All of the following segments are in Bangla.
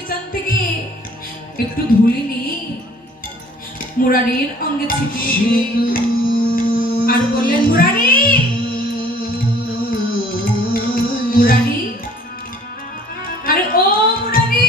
পিছন থেকে একটু ধুলি নিয়ে মুরারির অঙ্গে ছিটিয়ে আর বললেন, মুরারি মুরারি, আরে ও মুরারি,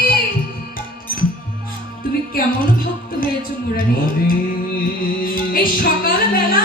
তুমি কেমন ভক্ত হয়েছো মুরারি? এই সকাল বেলা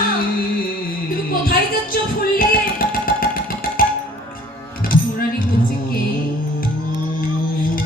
তুমি কোথায় যাচ্ছ ফুল নিয়ে? মুরারি বলছে,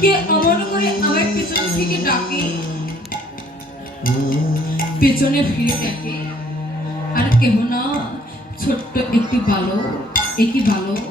কে অমন করে আমার পেছন থেকে ডাকে, পেছনে ফিরে দেখে আর কেহ না, ছোট্ট একটি বালক। একই বালক।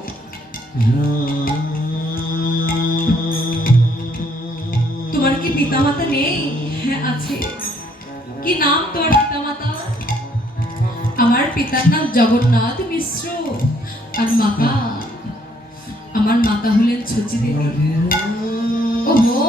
তোমার কি পিতামাতা নেই? হ্যাঁ আছে। কি নাম তোমার পিতামাতা? আমার পিতার নাম জগন্নাথ মিশ্র আর মাতা, আমার মাতা হলেন ছচি দেবী। ওহো,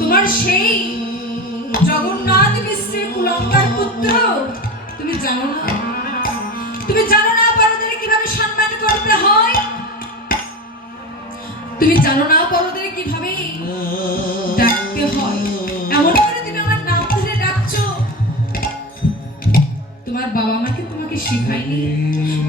তোমার সেই জগন্নাথ মিশ্রের কুলঙ্গার পুত্র। তুমি জানো না? তুমি জানো না বড়দের কিভাবে সম্মান করতে হয়? তুমি জানো না বড়দের কিভাবে ডাকতে হয়? এমন করে তুমি আমার নাম ধরে ডাকছো। তোমার বাবা মাকে তোমাকে শেখায়নি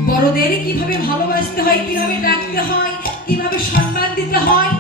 বড়দের কিভাবে ভালোবাসতে হয়, কিভাবে ডাকতে হয়, কিভাবে সম্মান দিতে হয়।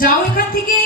যাও এখান থেকে,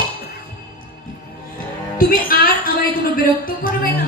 তুমি আর আমায় কোনো বিরক্ত করবে না।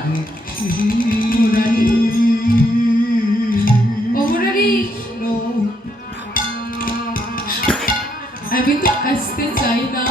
আমি তো আসতে চাই না,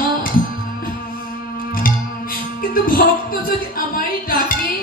কিন্তু ভক্ত যদি আমায় ডাকে,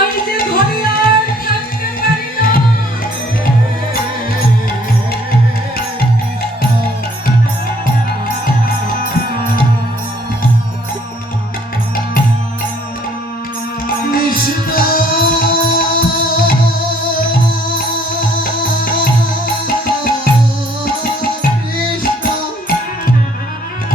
আমি যে ঘরে আর থাকতে পারি না।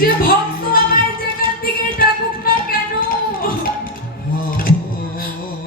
যে ভক্ত আমায় যেখান থেকে ডাকুক না কেন,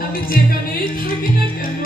আমি যেখানেই থাকি না কেন,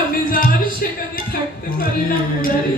আমি যার সেখানে থাকতে পারি না মুরারি।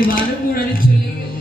এবার মুরারি চলে গেল।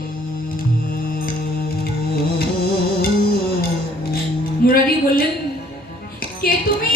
মুরারি বললেন, কে তুমি?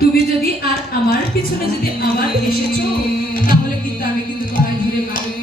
তুমি যদি আর আমার পিছনে যদি আবার এসেছো, তাহলে কিন্তু আমি কিন্তু তোমায় ধরে মারব।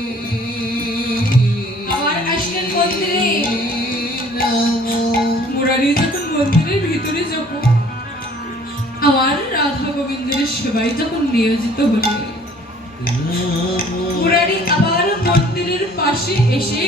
আবার আসলেন মন্দিরে। মুরারি যখন মন্দিরের ভিতরে যাব, আমার রাধা গোবিন্দের সেবায় যখন নিয়োজিত হলে, মুরারি আবার মন্দিরের পাশে এসে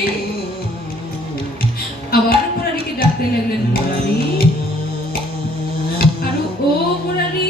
আবার মুরারিকে ডাকতে লাগলেন, মুরারি, আর ও মুরারি।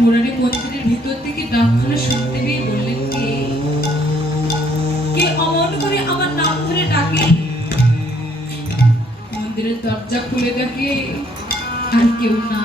মুরারি মন্দিরের ভিতর থেকে ডাকখানা শুনতে পেয়ে বললেন, কে অমন করে আমার নাম ধরে ডাকে? মন্দিরের দরজা খুলে দেখে আর কেউ না,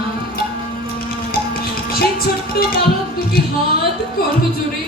সেই ছোট্ট বালক দুটি হাত করজোড়ে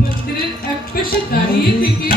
মন্দিরের এক পাশে দাঁড়িয়ে থেকে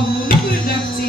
অমন করে ডাকছে।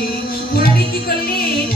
মুরারি কি করলেন?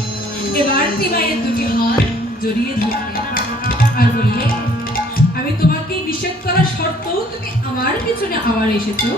এবার নিমাইয়ের দুটি হাত জড়িয়ে ধরলেন আর বললেন, আমি তোমাকে নিষেধ করা সত্ত্বেও তুমি আমার পিছনে আবার এসেছো,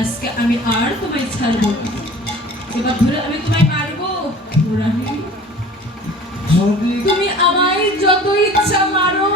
আজকে আমি আর তোমায় ছাড়বো না। এবার ধরে আমি তোমায় মারবো। মুরারি, তুমি আমায় যত ইচ্ছা মারো,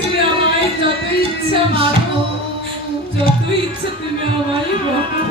তুমি আমায় যত ইচ্ছা মারো, যত ইচ্ছা তুমি আমায় বলো।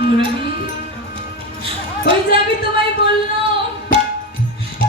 মুরারি, ওই যে আমি তোমায় বললাম,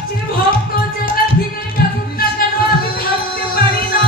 যে ভক্ত যেটা থেকে ডাকুক না কেন, আমি থাকতে পারি না।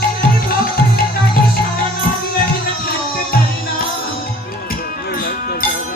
সেই ভক্তের ডাকে সাড়া না দিলে আমি না থাকতে পারি না।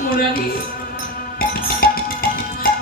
মুরারি,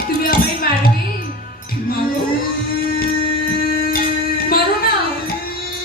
তুমি আমায় মারবে? মারো, মারো না,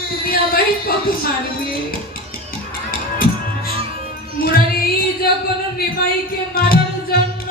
তুমি আমায় কত মারবে। মুরারি যখন নিমাইকে মারার জন্য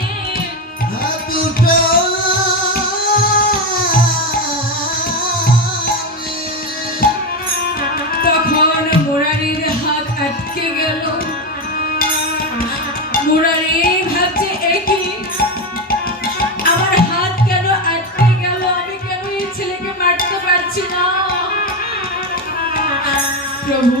প্রভু,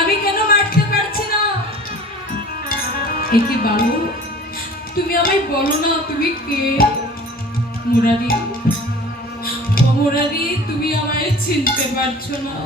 আমি কেন মারতে পারছি না? একে বালু, তুমি আমায় বলো না তুমি কে? মুরারি, ও মুরারি, তুমি আমায় চিনতে পারছো না?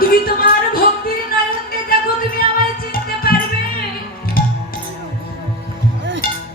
তুমি তোমার ভক্তির নয়নে দেখো, তুমি আমায় চিনতে পারবে?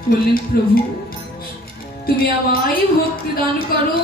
বললেন প্রভু, তুমি আমায় ভক্তি দান করো।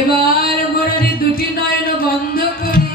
এবার মুরারি দুটি নয়ন বন্ধ করে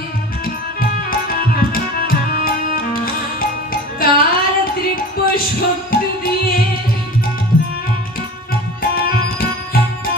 তার দিব্য শক্তি দিয়ে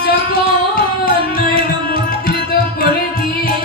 যখন নয়ন মুদ্রিত করে দিয়ে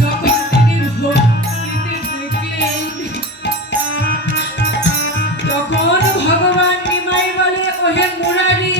যখন তিনি ভক্তিতে দেখলেন, তখন ভগবান নিমাই বলে, ওহে মুরারি,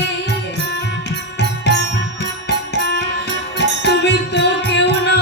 তুমি তো কেউ না,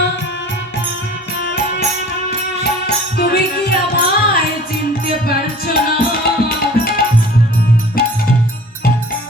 তুমি কি আমায় চিনতে পারছো না?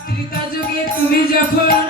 ত্রেতা যুগে তুমি যখন,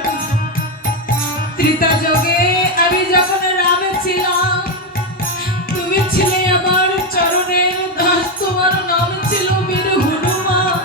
ত্রেতা যুগে আমি যখন রাম ছিলাম, তুমি ছিলে আমার চরণের দাস, তোমার নাম ছিল বীর হনুমান।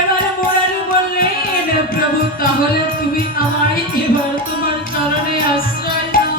এবার মুরারি বললেন, প্রভু তাহলে তুমি আমায় এবার তোমার চরণে আশ্রয় দাও।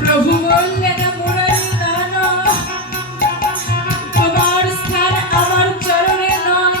প্রভু বললেন, মুরারি না না, তোমার স্থান আমার চরণে নয়,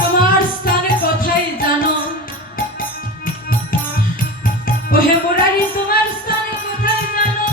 তোমার স্থান কোথায় জানো? ওহে মুরারি, তোমার স্থান কোথায় জানো?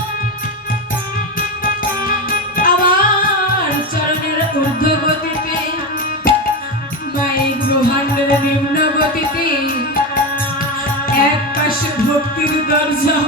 আমার চরণের ঊর্ধ্ব গতিতে, মায়ের ব্রহ্মাণ্ডের নিম্ন গতিতে, এক পাশে ভক্তির দরজা,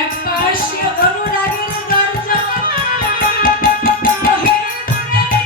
এক পাশে অনুরাগের দরজা। ওহে মুরারি,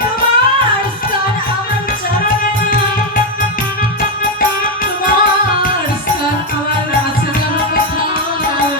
তোমার স্থান আমার চরণে নয়, তোমার স্থান আমার আছে জানো কোথায়?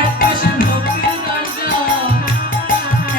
এক পাশে ভক্তির দরজা,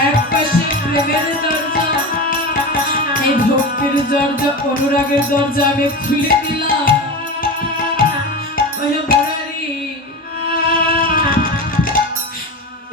এক পাশে প্রেমের দরজা। এই ভক্তির দরজা, অনুরাগের দরজা আমি খুলে দিলাম। ওহে মুরারি,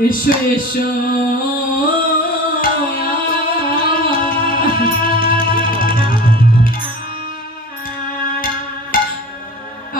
এসো এসো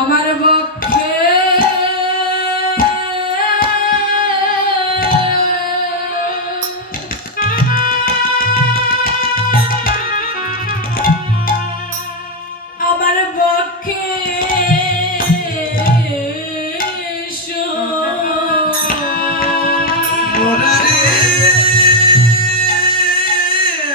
আমার বক্ষে, আমার বক্ষে এসো।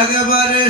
একবারে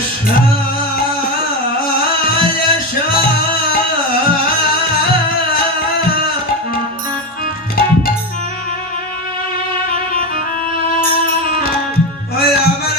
ওই আমার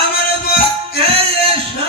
আমার পক্ষে এসো।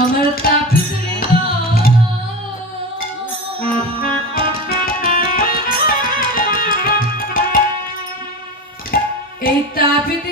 আমার তাপিত এই তাপিত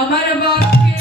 আমার বক্ষে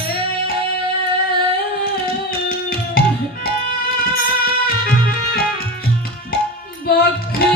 বক্ষে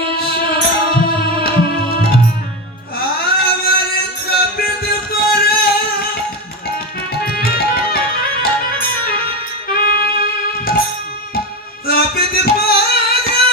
এসো। আমার তাপিত করো তপিত পারা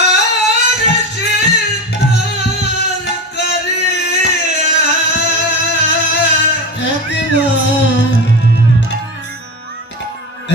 আর শীতল করিয়া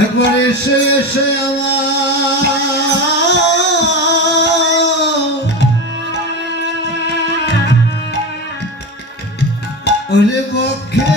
একবার এসে এসে আমার ওরে বক্ষে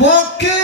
বক্ষে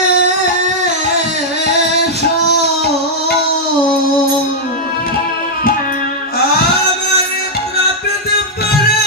আমার তপিত পারা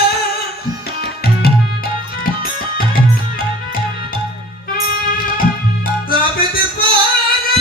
তপিত পারা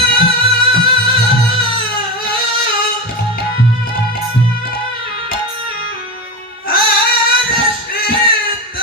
আর শীতল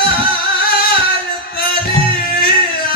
করিয়া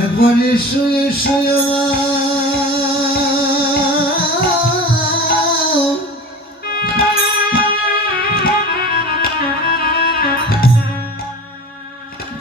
একবার এসো এসো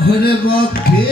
ঘরে বক্ষে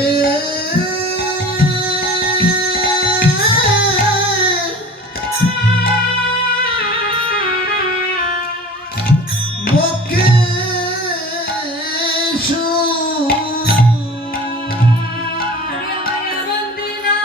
বক্ষে আরে আমার এমন দিনা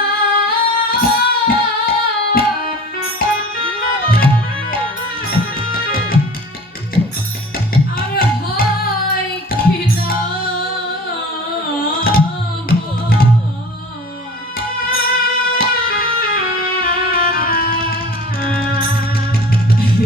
আরে হয় কি না এসো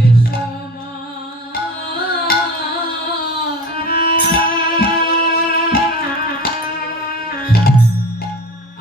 এসো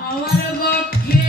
আমার বক্ষে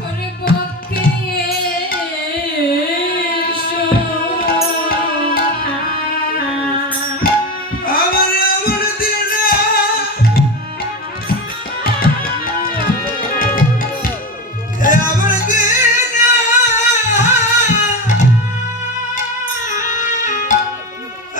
ওরে বক্ষে এসো। আমার এমন দিনা আমার দিনা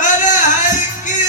আরে হায় কি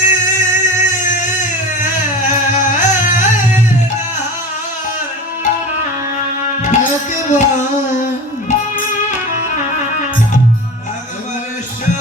একবার এসো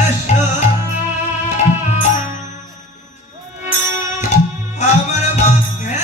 এসো আমার বক্ষে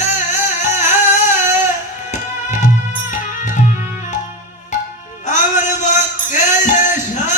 আমার বক্ষে এসো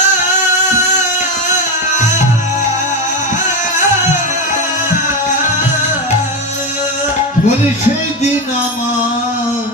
বলি সেই দিন আমার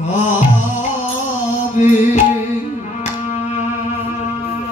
কবে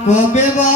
কবে বা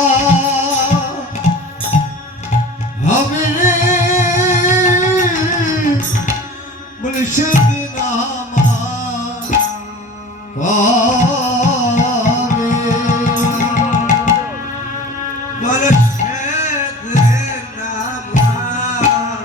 হবে রে বলি সেই দিন আমার কবে বলো সেদিন আমার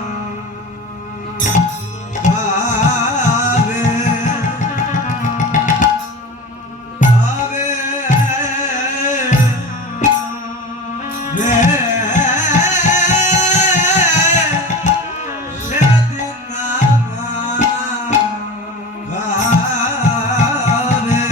পাবে পাবে রে সেদিন আমার পাবে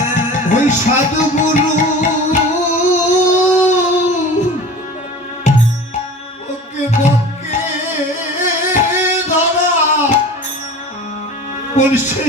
ওই সাধু গুরু ওকে বকে ধরা বলছে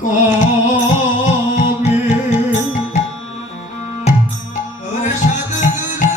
কবে ওরে সাধুগুরু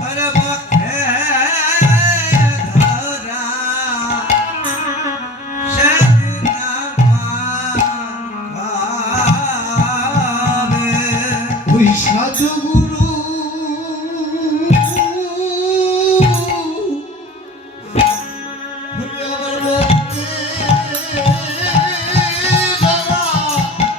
ওরে বক্ষে ধরা সেদিন আমার পাবে ওই সাধু গুরু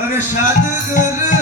ওরে সাধুগুরু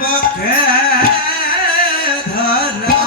বকে ধরা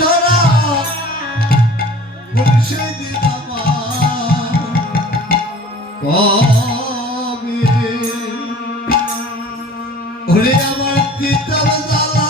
ধরা মুর্শিদি আমার কবে ওরে আমার তিতাব জ্বালা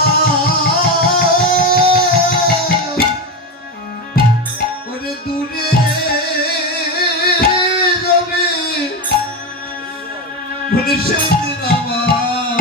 ওরে দূরে যাবে মুর্শিদি আমার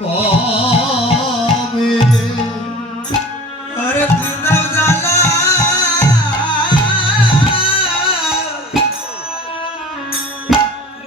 কবে ওরে তিতাব জ্বালা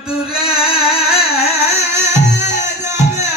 দূরে যাবে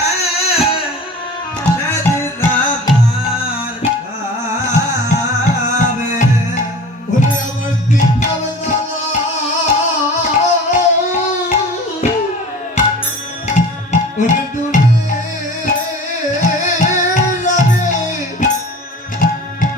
সেদিন আমার পাবে। ওরে আমার তিতাব জ্বালা ওরে দূরে যাবে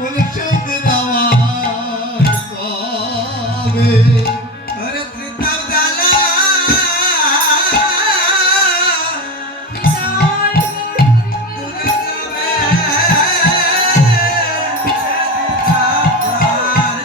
ওরে সেদিন আমার কবে ওরে তিতাব জ্বালা দূরে যাবে সেদিন আমার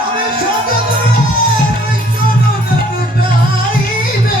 আমি সদগুরুর চরণ দুটাইবে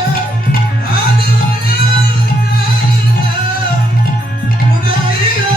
মুনাইবে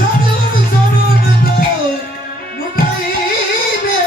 সদগুরু চরণ মুনাইবে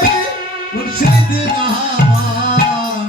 মুর্শিদ আমার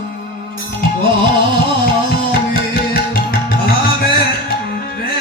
কবে হবে রে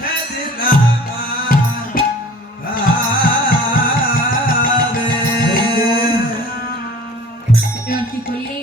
সেদিন আমার পাবে। এবার কি করলে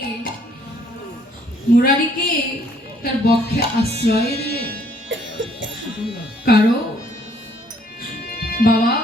মুরারিকে তার বক্ষে আশ্রয় দিলে কারো বাবা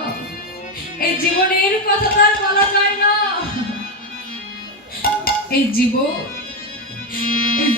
এই জীবনের কথা তার বলা যায় না এই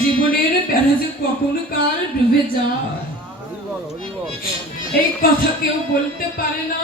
জীবনের প্যারা যে কখন কার ডুবে যায় এই কথা কেউ বলতে পারে না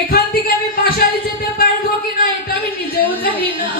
এখান থেকে আমি বাসায় যেতে পারবো কিনা এটা আমি নিজেও জানি না